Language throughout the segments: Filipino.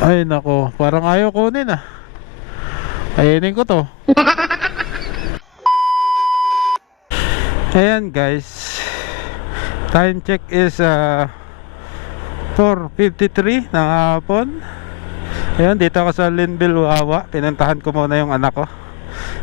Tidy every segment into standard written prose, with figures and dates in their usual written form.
Ay nako, parang ayaw kunin ah. Kainin ko to. Ayan guys, time check is 4:53 ng hapon. Ayan, dito ako sa Linville, Wawa. Pinuntahan ko muna yung anak ko.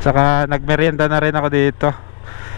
Saka nagmerienda na rin ako dito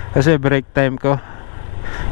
kasi break time ko.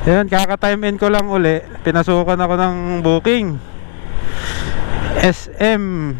Ayan, kaka-time in ko lang uli. Pinasukan ako ng booking. SM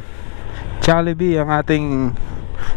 Jollibee ang ating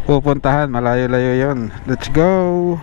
pupuntahan. Malayo-layo yun. Let's go.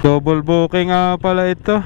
Double booking nga pala ito,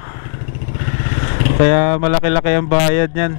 kaya malaki-laki ang bayad niyan.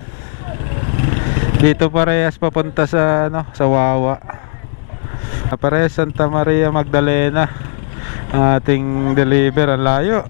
Dito parehas papunta sa sa Wawa. Parehas Santa Maria Magdalena ang ating deliver. Ang layo.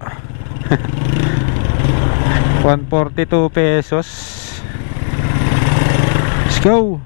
142 pesos. Let's go.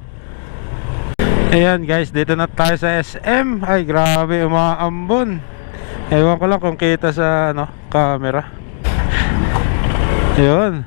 Ayan guys, dito na tayo sa SM. Ay grabe, umaambon. Ewan ko lang kung kita sa camera. Ayun,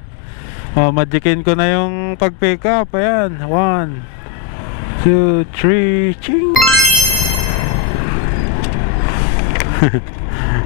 magikin ko na yung pag pick up. Ayan, 1, 2, 3, ching.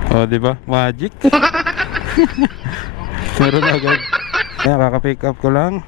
O diba, magic. Meron agad. Ayan, kaka-pick up ko lang.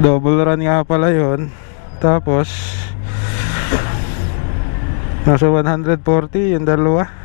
Double run nga pala yun. Tapos nasa 140 yung dalawa.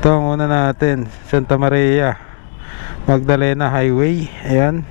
Ito ang una natin, Santa Maria Magdalena Highway. Ayan.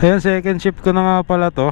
Ayan, second shift ko na nga pala to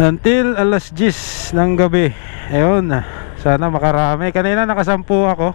until alas 10 ng gabi. Ayun, sana makarami. Kanina nakasampu ako.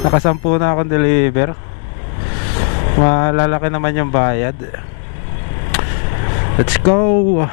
Nakasampu na akong deliver. Malalaki naman yung bayad. Let's go.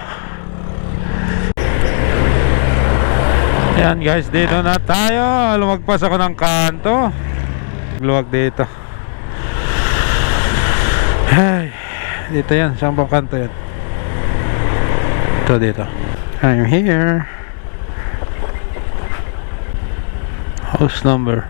Ayan guys, dito na tayo. Lumagpas ako ng kanto. Luwag dito. Ay, dito yan. Saan bang kanto yan? Ito dito. I'm here. House number.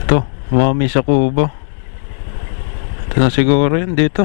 Ito, Mami sa Kubo. Ito na siguro yun dito.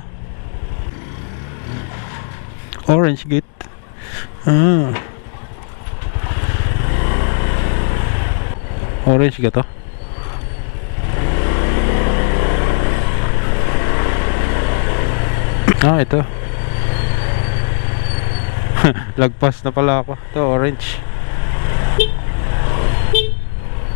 Orange Gate. Orange ka to? Ito. Lagpas na pala ako. Ito, orange.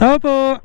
Opo.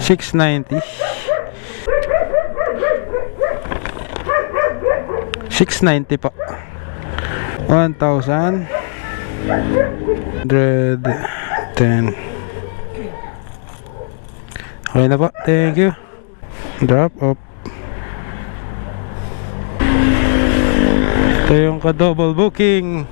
690. 690 pa. 1,110. Okay na po. Thank you. Drop off. Ito yung ka-double booking.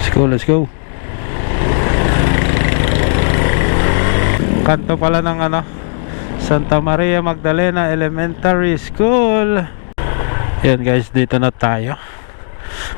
Let's go, let's go. Kanto pala ng Santa Maria Magdalena Elementary School. Yan guys, dito na tayo.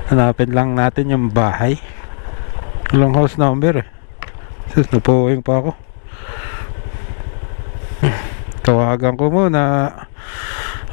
Hanapin lang natin yung bahay. Walang house number eh. Sus, napuwing pa ako. Tawagan ko muna.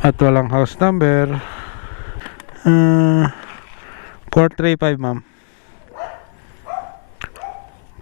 At walang house number. 435 ma'am.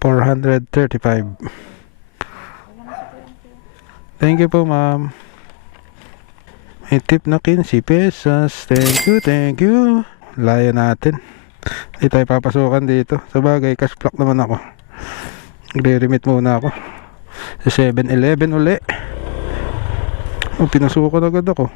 435. Thank you po ma'am. May tip na 15 pesos. Thank you, thank you. Layo natin. Hindi tayo papasukan dito. Sa bagay, cash flock naman ako. Nagre-remit muna ako sa 7-Eleven uli. Pinasukan agad ako.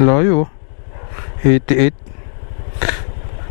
Layo. 88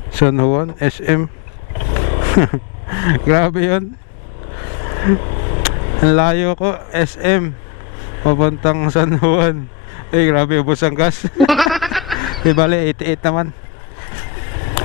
San Juan SM. Grabe yun. Ang layo ko, SM papuntang San Juan. Grabe, ubos ang gas. Bale 88 naman.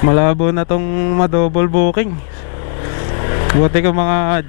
Malabo na tong ma-double booking. Buti ko mga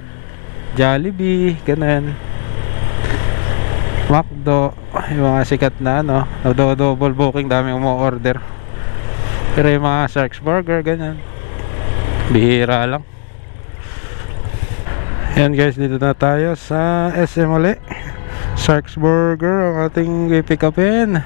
Jollibee, ganun, McDo, yung mga sikat na double booking, daming umu-order. Pero yung mga Sharks Burger, ganyan, bihira lang. Yan guys, dito na tayo sa SM uli. Sharks Burger ang ating pick upin.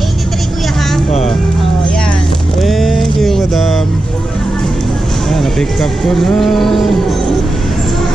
83 kuya ha? Ah. Oh, yan. Thank you, madam. Ayan, na-pick up ko na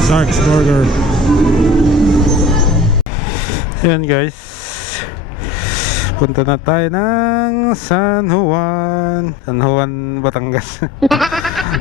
Sharks Burger. Ayan guys, punta na tayo ng San Juan, Batangas.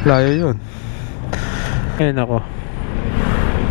Layo yun. Ayun ako,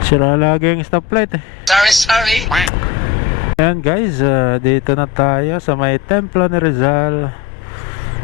sira lagi yung stoplight eh. Sorry. Ayan guys, dito na tayo sa may Templo ni Rizal.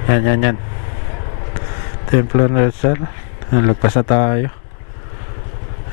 Yan Templo ni Rizal. Lagpas na tayo.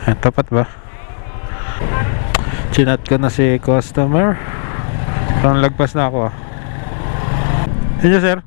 Ayan, tapat ba? Chinat ko na si customer. Parang lagpas na ako ah. Thank you sir.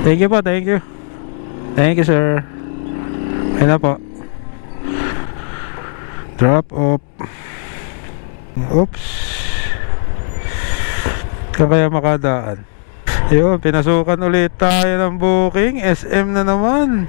Thank you po, thank you. Thank you sir. Ayan na po. Drop off. Oops. Kaya makadaan. Yun, pinasukan ulit tayo ng booking. SM na naman.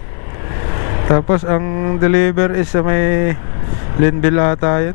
Tapos ang deliver is sa may Linville ata yun.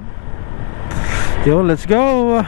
Yo, let's go.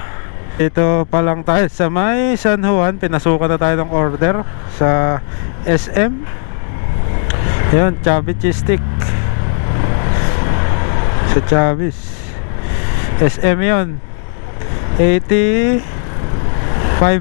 Ito pa lang tayo sa may San Juan. Pinasukan na tayo ng order sa SM. Yun, Chubby Cheese Stick sa Chubby's SM yun. 85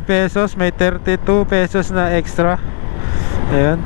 pesos. May 32 pesos na extra. Ayun,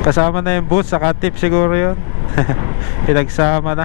kasama na yung booth, saka tip siguro yun. Pinagsama na.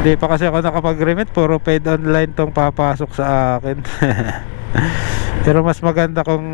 Hindi pa kasi ako nakapag-remit, puro paid online tong papasok sa akin. Pero mas maganda kung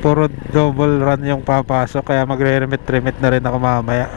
puro double run yung papasok, kaya magre-remit na rin ako mamaya.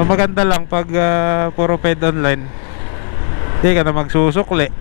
Ang maganda lang pag puro paid online, hindi ka na magsusukli.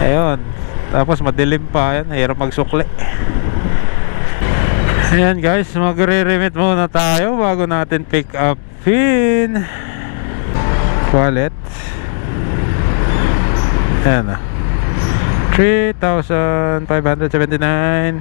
Ayun, tapos madilim pa yan, hirap magsukli. Ayan guys, magre-remit muna tayo bago natin pick up pin wallet. Ayan na, 3,579.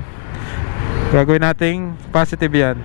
Gagawin nating positive yan.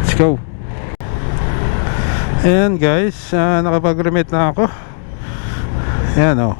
Let's go. Ayan guys, nakapag-remit na ako. Ayan o,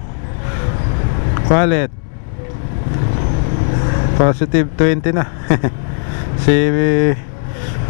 wallet positive 20 na. Si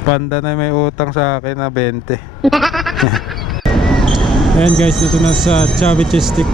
Panda na may utang sa akin na 20. Ayan guys, dito na sa Chubby Cheese Stick.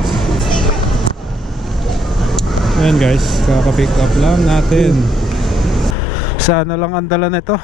Ayan guys, kaka-pick up lang natin. Sa ano lang ang dala nito,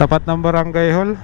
tapat ng Barangay Hall,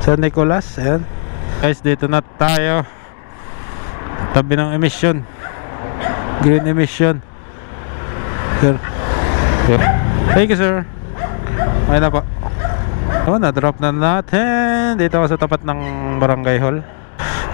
San Nicolas. Ayan guys, dito na tayo, tabi ng emission, green emission. Sir, thank you sir. Ayun na po. Oh, na-drop na natin. Dito ako sa tapat ng Barangay Hall.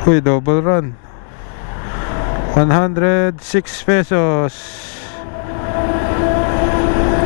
Uy, double run, 106 pesos.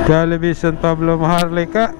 Jollibee San Pablo Maharlika.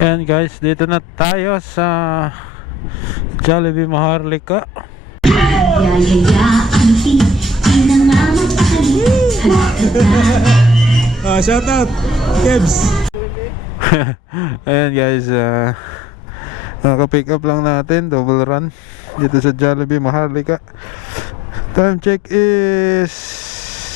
Ayan guys, dito na tayo sa Jollibee Maharlika. Shout out Kebs. Ayan guys, naka-pick up lang natin, double run dito sa Jollibee Maharlika. Time check is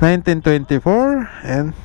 19:24 and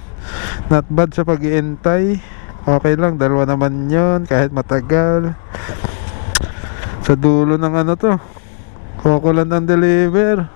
not bad sa pag-iintay. Okay lang, dalawa naman yun kahit matagal. Sa dulo ng ano to, kukulan ng deliver.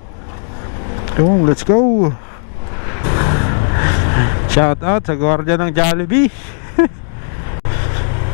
Let's go. Shout out sa gwardiya ng Jollibee.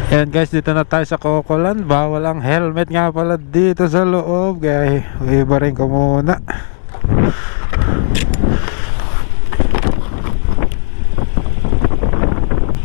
Ayan guys, dito na tayo sa Cocoland. Bawal ang helmet nga pala dito sa loob, kaya iba rin ko muna.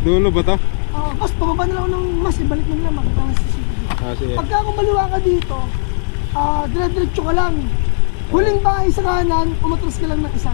Dulo ba to? Oo, boss, pababa na lang ako ng mas, ibalik mo na makita sa CCTV. Sige. Pagka kumaliwa ka dito, dire-diretso ka lang. Huling bahay sa kanan, umatras ka lang ng isa.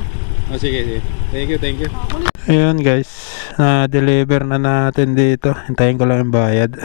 Sige. Thank you. Huling... Ayun guys, na-deliver na natin dito. Hintayin ko lang yung bayad,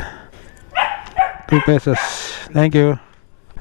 2 pesos. Thank you.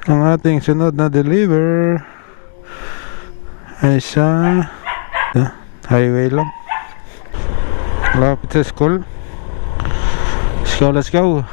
Ang ating sunod na deliver ay sa highway lang, lapit sa school. Let's go.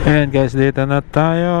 Ayan guys, dito na tayo.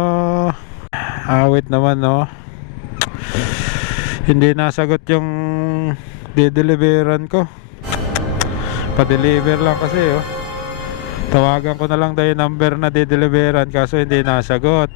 Awit naman, no. Hindi nasagot yung dideliveran ko. Pa-deliver lang kasi, oh. Tawagan ko na lang daw yung number na dideliveran, kaso hindi nasagot.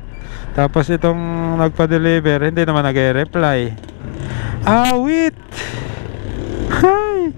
Tapos itong nagpa-deliver, hindi naman nag-reply. Awit! Hay!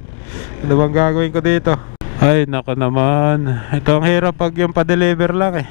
Ano bang gagawin ko dito? Ay, nako naman. Ito ang hirap pag yung pa-deliver lang eh.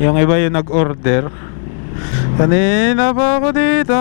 Yung iba yung nag-order. Kanina pa ako dito.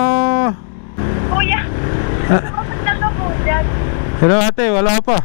Kuya, pupunta ka po dyan. Hello ate, wala pa.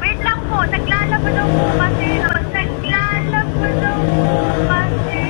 Wait lang po, naglalaban ako kasi. Naglalaban ako kasi.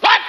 What?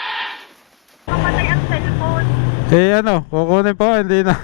Mamatay ang cellphone. Eh ano, kukunin pa, hindi na.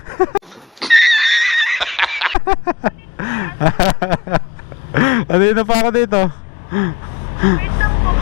Kanina pa ako dito. Wait lang po,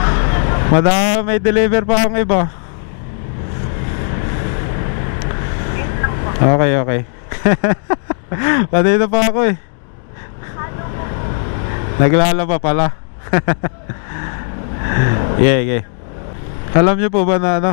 Madami, may deliver pa akong iba. wait lang po. Okay, okay. Kanina pa ako eh. Naglalaba pala. Yeah, yeah. Alam niyo po ba na ano,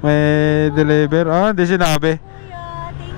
may deliver? Ah, hindi sinabi.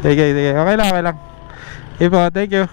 Sige, sige. Okay lang, okay lang. Ipo, thank you.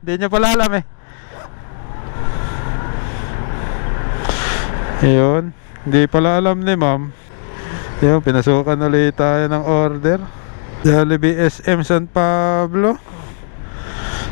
Hindi niya pala alam eh. Ayun. Hindi pala alam ni ma'am. Ayun, pinasukan ulit tayo ng order. Jollibee SM San Pablo.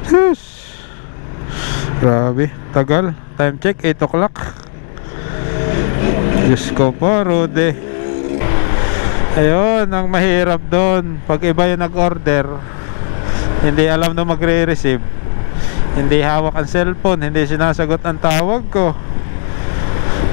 Sus. Grabe, tagal. Time check, 8 o'clock. Diyos ko po, Rude. Ayun, ang mahirap doon. Pag iba yung nag-order, hindi alam na magre-receive, hindi hawak ang cellphone, hindi sinasagot ang tawag ko.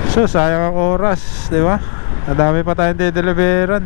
So, sayang ang oras, di ba? Nadami pa tayong dideliveran.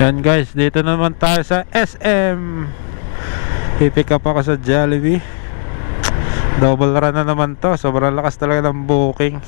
Yan guys, dito naman tayo sa SM. Pipick up ako sa Jollibee. Double run na naman to. Sobrang lakas talaga ng booking.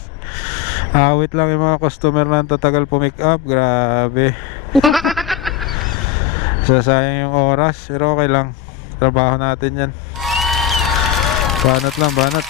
Awit lang yung mga customer na tatagal pumick up. Grabe. Sasayang yung oras, pero okay lang. Trabaho natin yan. Banat lang, banat.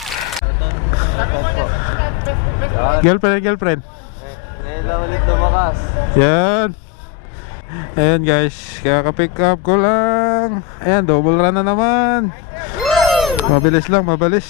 Girlfriend, girlfriend. Ngayon lang ulit lumakas. Yan. Ayan guys, kaka-pick up ko lang. Ayan, double run na naman. Mabilis lang, mabilis.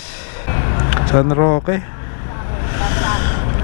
San Roque.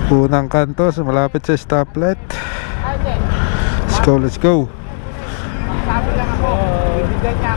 Unang kanto, malapit sa stoplight. Let's go, let's go.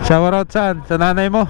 Shower out saan? Sa nanay mo?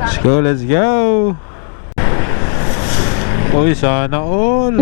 Let's go, let's go. Uy, sana all.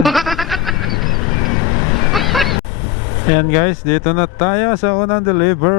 Ayan guys, dito na tayo sa unang deliver.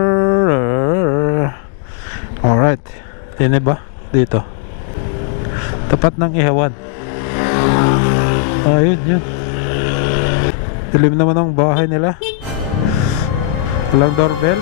Alright. Tine ba? Dito. Tapat ng Ihawan. Ayun, yun. Dilim naman ang bahay nila. Walang doorbell.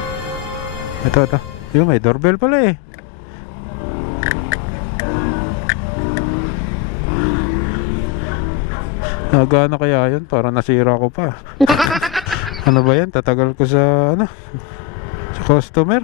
Ito, ito. Yung may doorbell pala eh. Nagana kaya yun? Para nasira ko pa. Ano ba yan? Tatagal ko sa ano? Sa customer.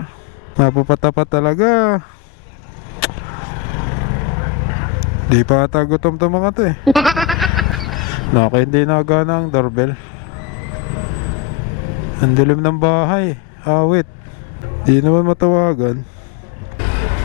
Napupatapat talaga. Di pa ata gutom to mga to eh. Naka hindi nagana ang doorbell. Ang dilim ng bahay. Awit. Di naman matawagan.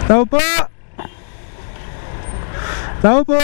Tao po! Tao po!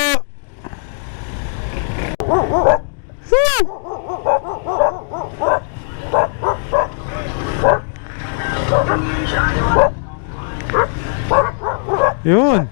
Yun.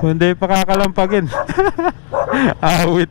Hindi pa kakalampagin. Awit.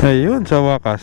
Ayun, sa wakas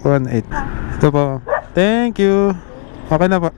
1.8. Ito pa. Thank you. Okay na pa.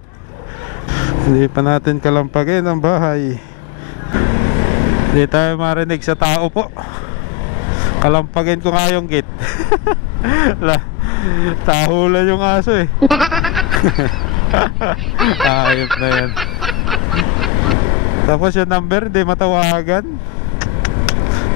Hindi pa natin kalampagin ang bahay. Hindi tayo marinig sa tao po. Kalampagin ko nga yung gate. Tahulan yung aso eh. Ayop na yan. Tapos yung number di matawagan.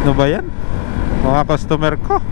Ano ba yan? Mga customer ko.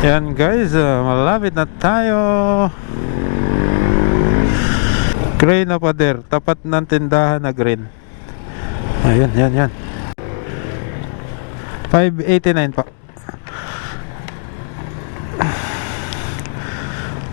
Yan guys, malapit na tayo. Gray na pader, tapat ng tindahan na green. Ayan, yan. 589 pa.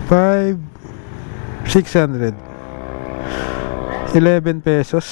5,600. 11 pesos.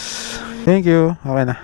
Thank you. Okay na.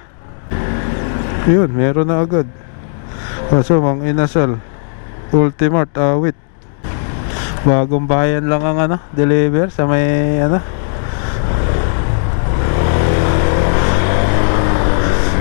Yun, meron na agad. Kaso, Mang Inasal Ultimart, awit. Bagong bayan lang ang deliver sa may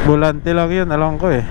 Bulante lang yun, alam ko eh.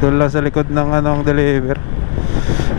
Doon lang sa likod ng ang deliver.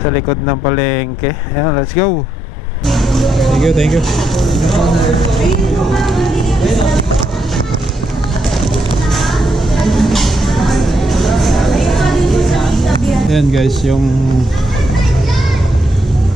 Sa likod ng palengke. Ayan, let's go. Thank you. Ayan guys, yung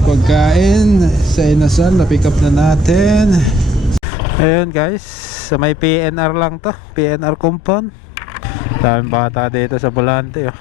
pagkain sa Inasal, na-pick up na natin. Ayan guys, sa may PNR lang to, PNR compound. Daming bata dito sa Bulante oh.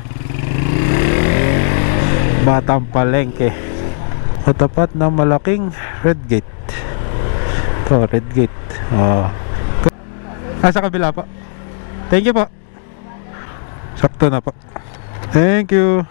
Batang palengke. Katapat ng malaking red gate. To, red gate. Oh. Sa kabila po. Thank you po. Sakto na po. Thank you.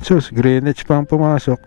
Sus, Greenwich pang pumasok.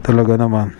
Talaga naman.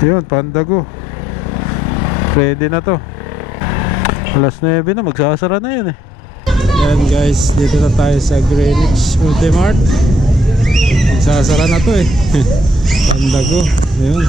Yun, Pandago. Ready na to. Alas 9 na, magsasara na yun eh. Yan guys, dito na tayo sa Greenwich Ultimart. Magsasara na to eh. Pandago. Ayun.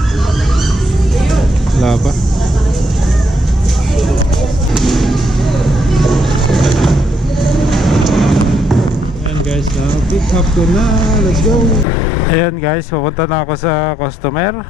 Wala pa. Ayan guys, na-pick up ko na. Let's go. Ayan guys, pupunta na ako sa customer.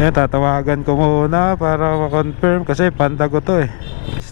Ayan, tatawagan ko muna para ma-confirm kasi Pandago to eh.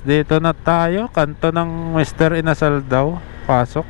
Dito na tayo, kanto ng Mr. Inasal daw. Pasok.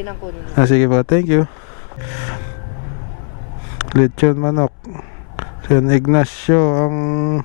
Lang kunin mo. Sige po, thank you. Lechon manok. San Ignacio ang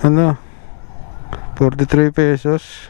43 pesos.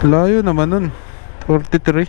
Layo naman nun, 43.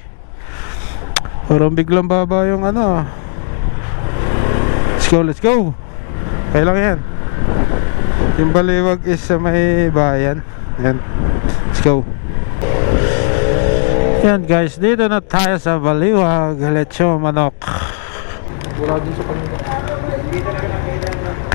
Parang biglang baba yung Let's go. Kailang yan. Yung Baliwag is sa may bayan. Yan. Let's go. Yan guys, dito na tayo sa Baliwag. Lechon manok. Wala din sa kanila.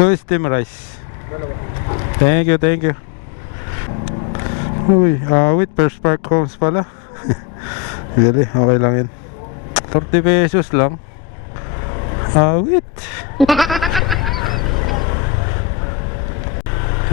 2 steam rice. Thank you. Uy, awit First Park Homes pala. Really, okay lang yan. 30 pesos lang. Awit.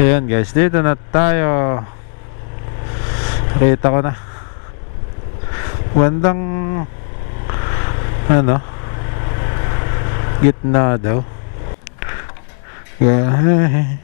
Ayan guys, dito na tayo. Rita ko na. Bandang gitna daw. Yeah.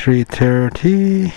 $3.30.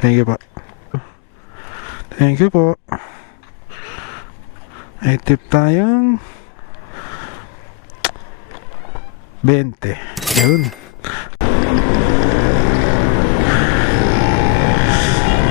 Thank you po. Thank you po. May tip tayong 20. Yun.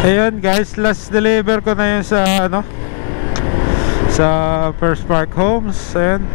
Ayun guys, last deliver ko na yun sa sa First Park Homes. Ayun.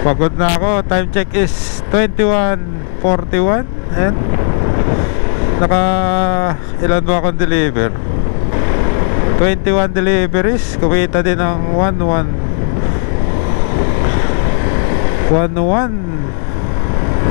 Pagod na ako. Time check is 21:41. Ayun. Naka ilan ba akong deliver? 21 deliveries. Kumita din ng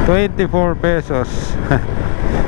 24 pesos.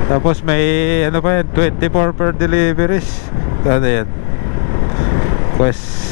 Tapos may pa yan, 24 per deliveries. Ano yan? Quest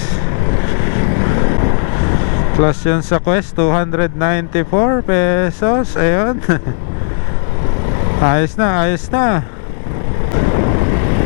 plus yun sa Quest, 294 pesos. Ayun. Ayos na.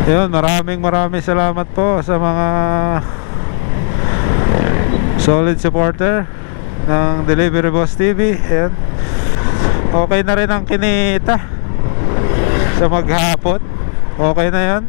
Ayun, maraming salamat po sa mga solid supporter ng Delivery Boss TV. Ayun. Okay na rin ang kinita sa maghapon. Okay na yan.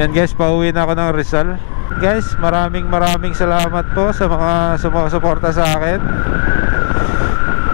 Yan guys, pauwi na ako ng Rizal. guys. Maraming salamat po sa mga sumusuporta sa akin,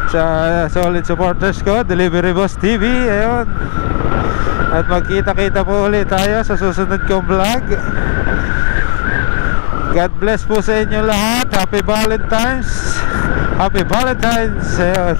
sa solid supporters ko, Delivery Boss TV. Ayun. At magkita-kita po ulit tayo sa susunod kong vlog. God bless po sa inyo lahat. Happy Valentine's. Happy Valentine's. Ayun.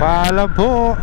Paalam po.